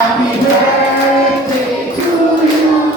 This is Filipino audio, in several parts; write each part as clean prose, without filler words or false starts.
Happy birthday to you.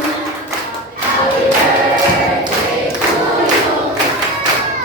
Happy birthday to you.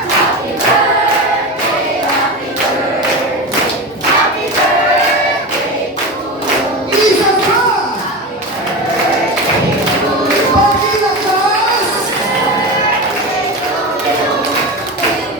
Happy birthday, happy birthday. Happy birthday to you. Isa pa! Happy birthday to you. Pagkinakas!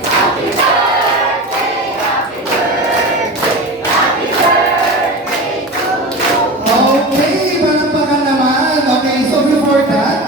Happy birthday, happy birthday. Happy birthday to you. Okay, palampakan naman. Okay, so before that,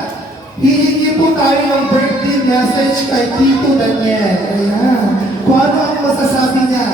hihingi po tayo ng birthday message kay Tito Daniel. Ayan. Kung ano ang masasabi niya.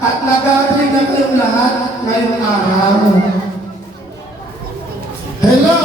At nag-agree na kayong lahat ngayong araw. Hello!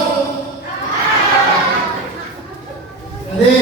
Hindi,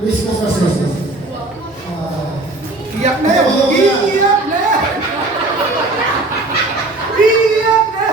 wish ko kasi. Iyak na yun! Iyak na! Iyak na!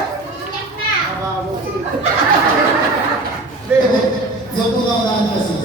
So, kung ako kasi,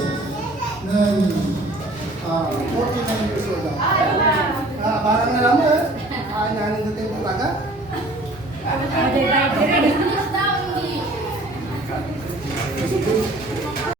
nang 49 years old ako.